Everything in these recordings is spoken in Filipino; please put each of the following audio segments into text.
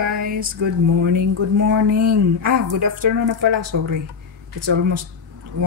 Guys, good morning, good morning. Good afternoon na pala, sorry. It's almost 1.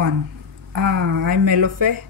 I'm Melofe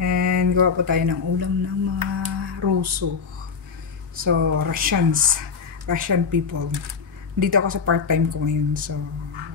and gawa po tayo ng ulam ng mga Ruso. So, Russian people. Dito ako sa part-time ko ngayon. So,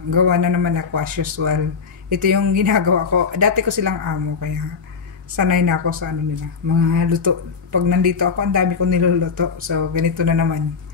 gawa na naman ako as usual. Ito yung ginagawa ko. Dati ko silang amo, kaya sanay na ako sa ano nila. Mga luto. Pag nandito ako, ang dami ko niluluto. So, ganito na naman.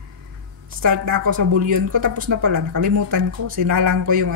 Start na ako sa bulyon ko, tapos na pala, nakalimutan ko, sinalang ko yung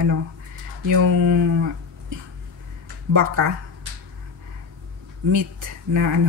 yung baka meat na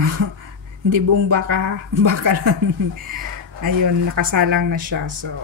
hindi buong baka lang. Ayun, nakasalang na siya. So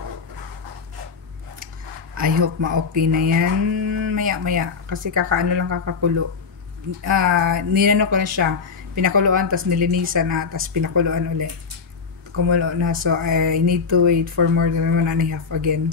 I hope ma-okay na yan maya kasi kakaano lang, kakakulo. Ninano ko na siya, pinakuluan, tas nilinisan na, tas pinakuluan ulit, kumulo na. So I need to wait for more than 1.5 again,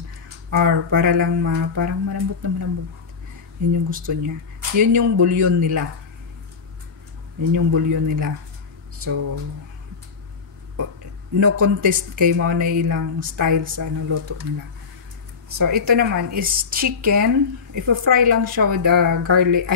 or para lang parang malambot. Yun yung gusto niya. Yun yung bulyon nila. So no contest kay mao na ilang style sa luto nila. So ito naman is chicken. Ipa-fry lang siya with garlic,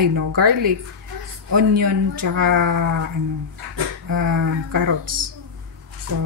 onion, tsaka carrots. So,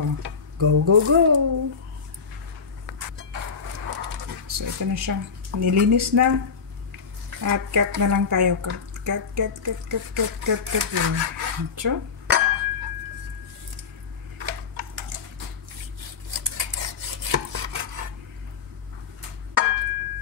go! So, ito na siya. Nilinis na. At cut na lang tayo. Cut. Ito.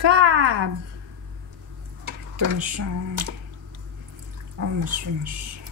Cut! Ito na siya. Almost finished.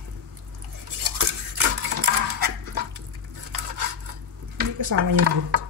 Kasama yung buto.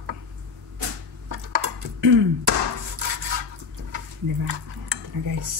Diba? Ito guys.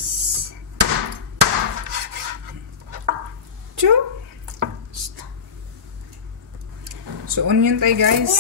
So onion tayo guys.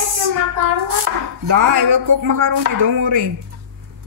I will cook macaroni. Don't worry.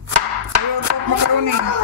I will cook macaroni. Huh?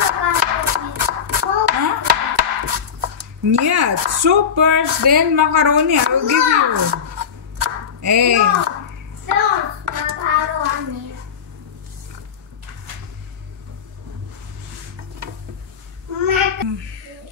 Yeah. Soup first, then macaroni. I will give you. Hey.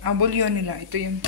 Ang bulyon nila, ito yung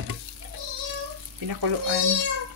pinakuluan.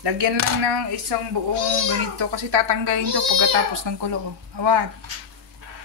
Lagyan lang ng isang buong ganito kasi tatanggalin to pagkatapos ng kulo. Awat.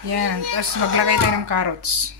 Yan. Tapos maglagay tayo ng carrots.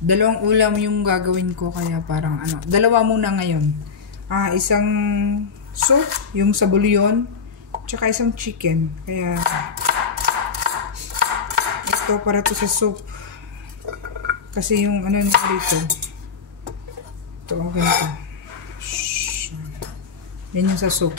Dalawang ulam yung gagawin ko, kaya parang dalawa muna ngayon. Isang soup, yung sa bulyon, tsaka isang chicken. Kaya ito para to sa soup. Kasi yung nito dito. Ito, ganito. Yan yung sa soup.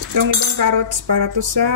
Itong ibang carrots para to sa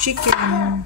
chicken.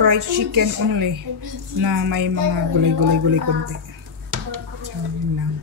Fried chicken only. Na may mga gulay-gulay konti. So, yun lang.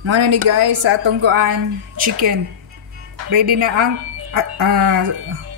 Muna ni guys, sa atong chicken. Ready na ang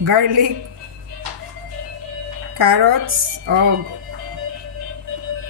garlic, carrots, o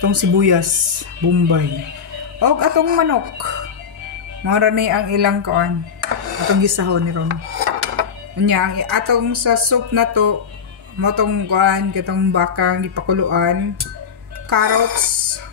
itong sibuyas, bombay, o atong manok. Mura ni ang ilang atong gisahon ni ron. Nya, atong sa soup na to, motong kitong bakang ipakuluan, carrots,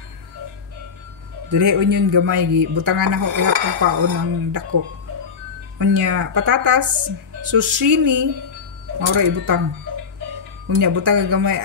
dire onion gamay, butangan ako kaya kung paon ng dako. Nya, patatas, zucchini, mura ibutang. Unya, butang gamay,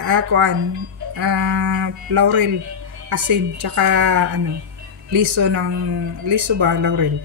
laurel, asin, tsaka liso ba, laurel,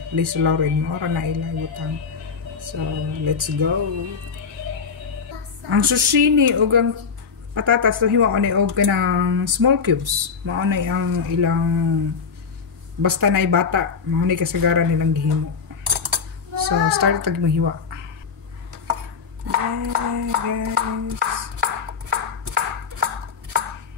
mura na butang. So, let's go. Ang zucchini ug ang patatas hiwa ko na og kanang small cubes. Mao na ang ilang basta na bata, mao ni kasagaran nilang gihimo. So, start tag mahiwa. Guys.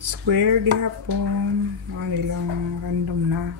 Square gihapon. Nilang random na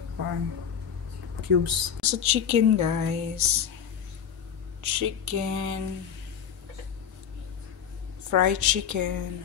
cubes. So chicken guys. Chicken. fried chicken.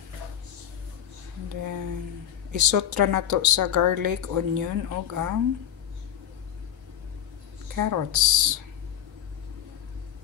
And then, isutra na to sa garlic, onion, o ang carrots.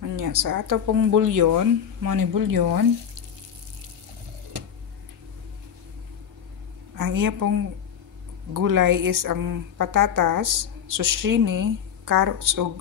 Anya, sa ato pong bulyon, money bulyon, ang iya pong gulay is ang patatas, zucchini, carrots, o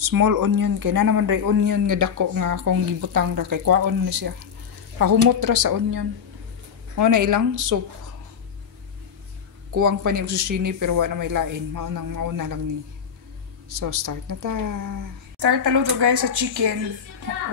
small onion. Kaya na naman ray onion nga dako nga akong gibutang ra kay kwaon na siya. Pahumot ra sa onion. O na ilang soup. Kuwang pa ni zucchini pero wala na may lain. Mauna lang ni. So start na ta. Start talo to guys sa chicken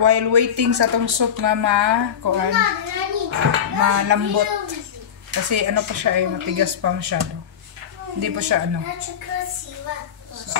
while waiting sa tong soup nga malambot. Kasi ano pa siya matigas pa masyado. Hindi pa siya ano. So,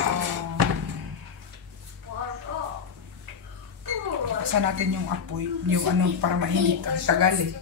sa natin yung apoy, yung ano para mainit ang tagal eh.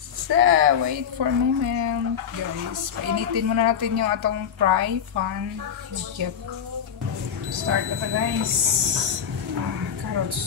So, wait for a moment, guys. Painitin muna natin yung atong fry pan. Cute. Start na ta guys. Carrots.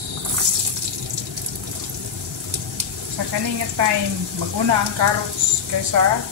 Sa kaninga time, maguna ang carrots kaysa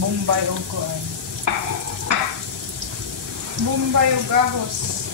bombay o kuan. Bombay o gahos.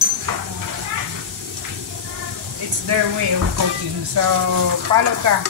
It's their way of cooking. So, follow ka.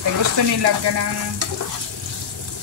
Kaya gusto nila ka ng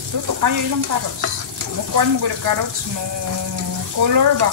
tuto kayo ilang carrots. Mukuan mo gula carrots mo color ba?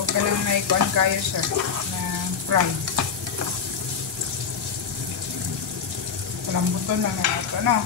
O ka lang may kuan kayo siya na fried. Palambuton lang na ito, no?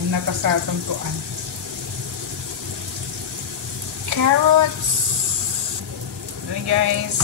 Ang natasa itong tuan. Carrots. Ayan guys.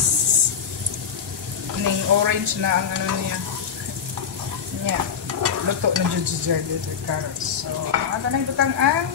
Ning orange na ang ano niya. Yeah. Luto na dyan sa dito carrots. So, ang tanay butang ang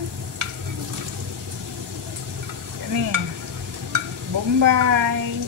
yan eh. Bombay.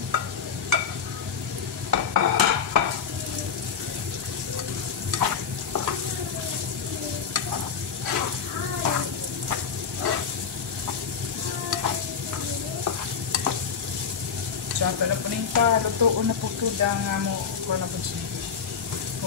Tsaka na po rin pa, lutoon na po ito nga mo, kung na po siya.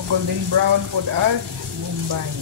Golden brown po at Bombay.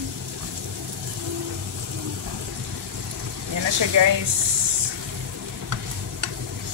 Yan na siya guys.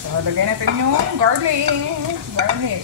So, lagay natin yung garlic. Garlic.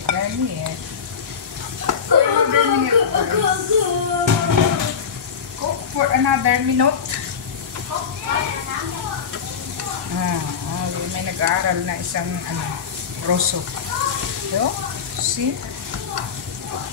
Cook for another minute. May nag-aaral na isang roso. So, see?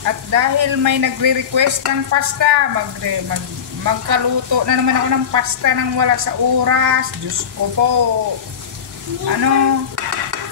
At dahil may nagre-request ng pasta, magkaluto na naman ako ng pasta nang wala sa oras. Diyos ko po.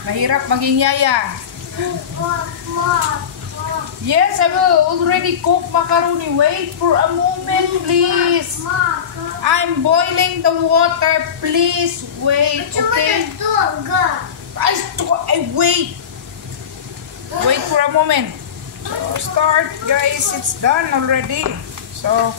Mahirap maging yaya. Yes, I will already cook macaroni. Wait for a moment, please. I'm boiling the water. Please wait, okay? Wait. Wait for a moment. So, start, guys. It's done already. So,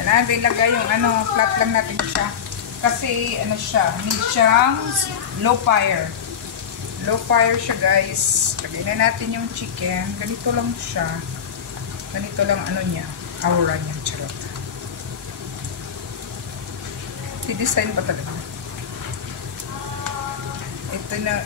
natin lagay yung flat lang natin siya. Kasi, siya, need siyang low fire. Low fire siya, guys. Lagay na natin yung chicken. Ganito lang siya. Ganito lang niya. Aura niya. Charot. I-design pa talaga.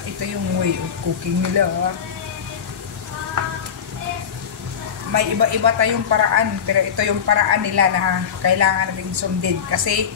Ito yung way of cooking nila. May iba-iba tayong paraan, pero ito yung paraan nila na kailangan nating sundin. Kasi,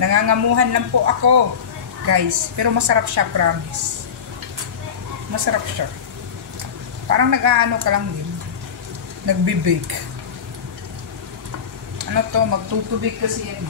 nangangamuhan lang po ako, guys. Pero masarap siya, promise. Masarap siya. Parang nag-aano ka lang din. Nagbe-bake. Magtutubig kasi yan.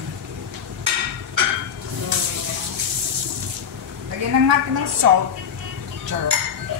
Lagyan lang natin ng salt.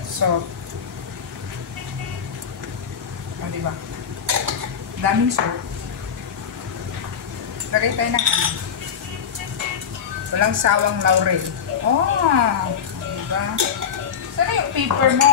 Salt. Diba? Daming salt. Lagay tayo ng walang sawang laurel. Diba? Sana yung paper mo?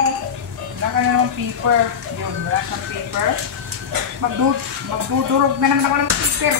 Wala ka na ng paper. Yun, wala kang paper. Magdudurog na naman ako ng paper.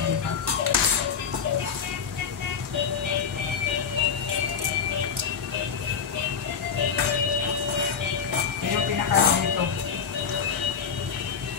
Diba? ano dito.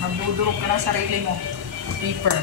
Magdudurog ka ng sarili mo. Paper.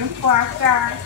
Yung paka.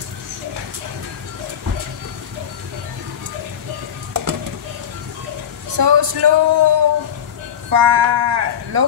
So low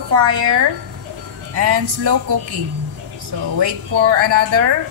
fire and slow cooking. So wait for another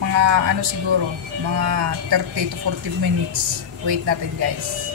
mga ano siguro, mga 30 to 40 minutes. Wait natin guys.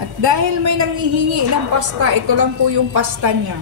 At dahil may nanghihingi ng pasta, ito lang po yung pasta niya.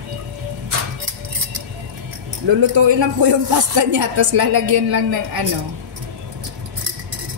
Lulutuin lang po yung pasta niya, tapos lalagyan lang ng ano,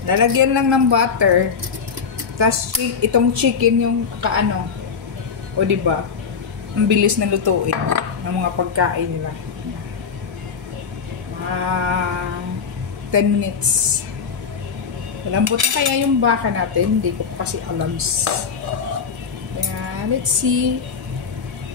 lalagyan lang ng butter, tapos itong chicken yung kaano, o diba, ang bilis na lutuin ng mga pagkain nila. 10 minutes. Malambot na kaya yung baka natin, hindi ko pa kasi alam. Kaya let's see,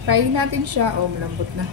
try natin siya. Oh, malambot na.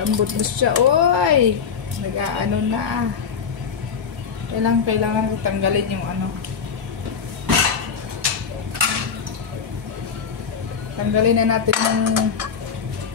Lambot na siya. Oy! Nag-aano na. Kailangan ko tanggalin yung ano. Tanggalin na natin yung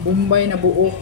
bombay na buo.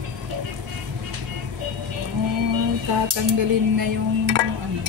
Oh, tatanggalin na yung ano.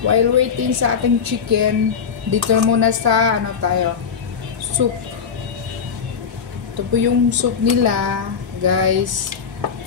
While waiting sa ating chicken, dito muna sa ano tayo, soup. Ito po yung soup nila, guys.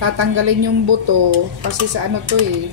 Tatanggalin yung buto kasi sa ano to eh,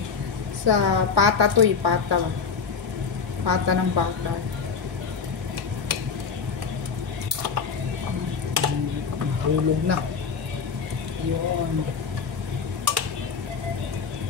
sa pata to eh, pata ng baka. Hulog na. Yun.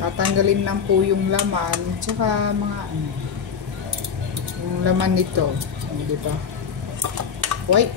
Tatanggalin lang po yung laman, tsaka mga ano, yung laman nito, di ba? Wait.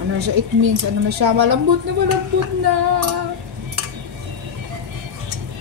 Ano siya, it means ano na siya, malambot na.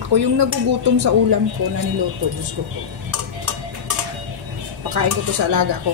Ako yung nagugutom sa ulam ko na niluto, Diyos ko po. Pakain ko to sa alaga ko.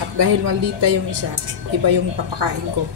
At dahil maldita yung isa, iba yung papakain ko.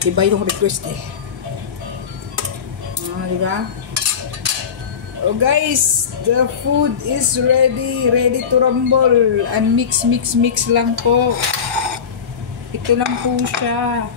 Iba yung request eh. Diba? Oh guys, the food is ready to rumble. And mix lang po. Ito lang po siya.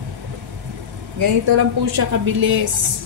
Ganito lang po siya kabilis.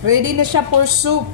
Ready na siya for soup.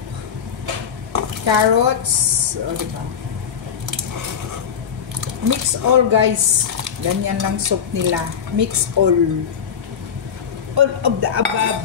Carrots. O, diba? Mix all guys. Ganyan lang soup nila. Mix all. All of the above.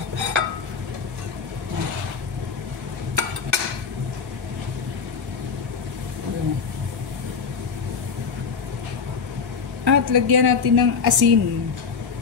At lagyan natin ng asin.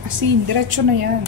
Asin, diretso na yan.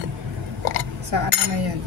Sa ano na yan.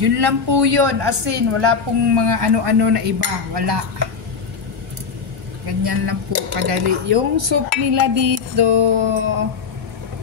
Yun lang po yun, asin. Wala pong mga ano-ano na iba. Wala. Ganyan lang po kadali. Yung soup nila dito,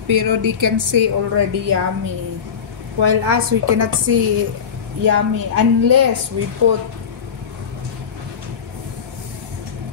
pero they can say already yummy. While us, we cannot say yummy unless we put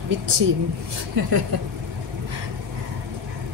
bitchin.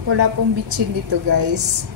Wala pong bitchin dito guys.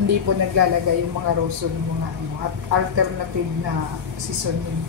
Hindi po naglalagay yung mga roso ng mga ano, at alternative na seasoning.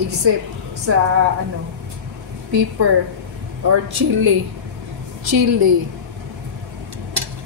Except sa ano, pepper or chili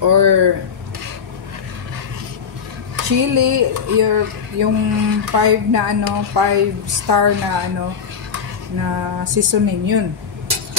or chili, yung 5 na ano, 5 star na ano na seasoning yun.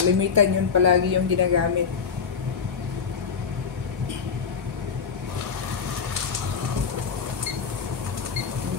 Kalimitan yun palagi yung ginagamit.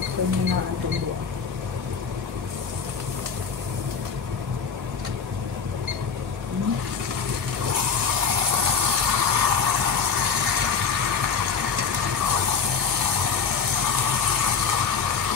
Ito nyo na ang tubo.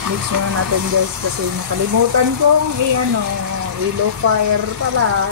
Mix muna natin guys kasi nakalimutan kong i-low fire pala.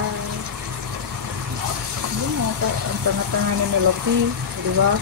Yun mo, ang tanga-tanga ni Melody, di ba?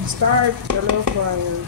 And start the low fire.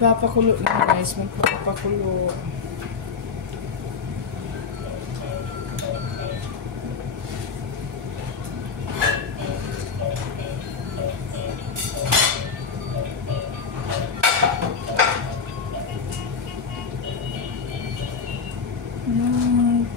Magpapakulo lang guys, magpapakulo.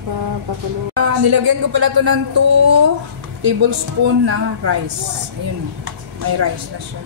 Magpapakulo. Nilagyan ko pala to ng 2 tablespoon ng rice. Ayun, may rice na siya.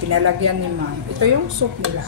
Pinalagyan ni Ma. Ito yung soup nila.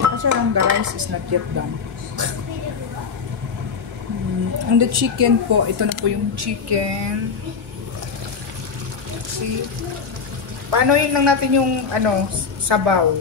Kasi the rice is not yet done. And the chicken po, ito na po yung chicken. See? Paanoyin lang natin yung sabaw.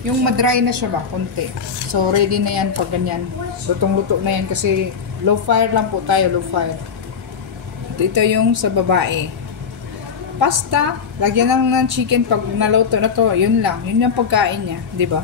Yung madry na siya ba, konti. So ready na yan pag ganyan. Lutong-luto na yan kasi low fire lang po tayo, low fire. Ito yung sa babae. Pasta, lagyan lang ng chicken pag naluto na to, yun lang. Yun yung pagkain niya, di ba?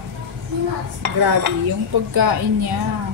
Grabe, yung pagkain niya.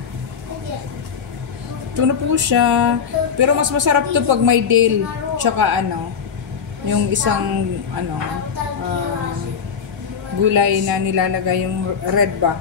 Ito na po siya. Pero mas masarap to pag may dill. Tsaka yung isang gulay na nilalagay yung red ba?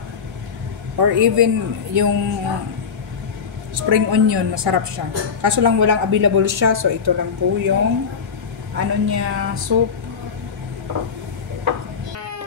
Or even yung spring onion, masarap siya. Kaso lang walang available siya, so ito lang po yung niya, soup.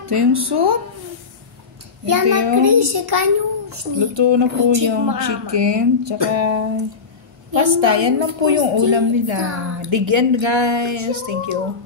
Ito yung soup. Ito yung luto na po yung chicken. Tsaka pasta. Yan lang po yung ulam nila. Dig in guys. Thank you.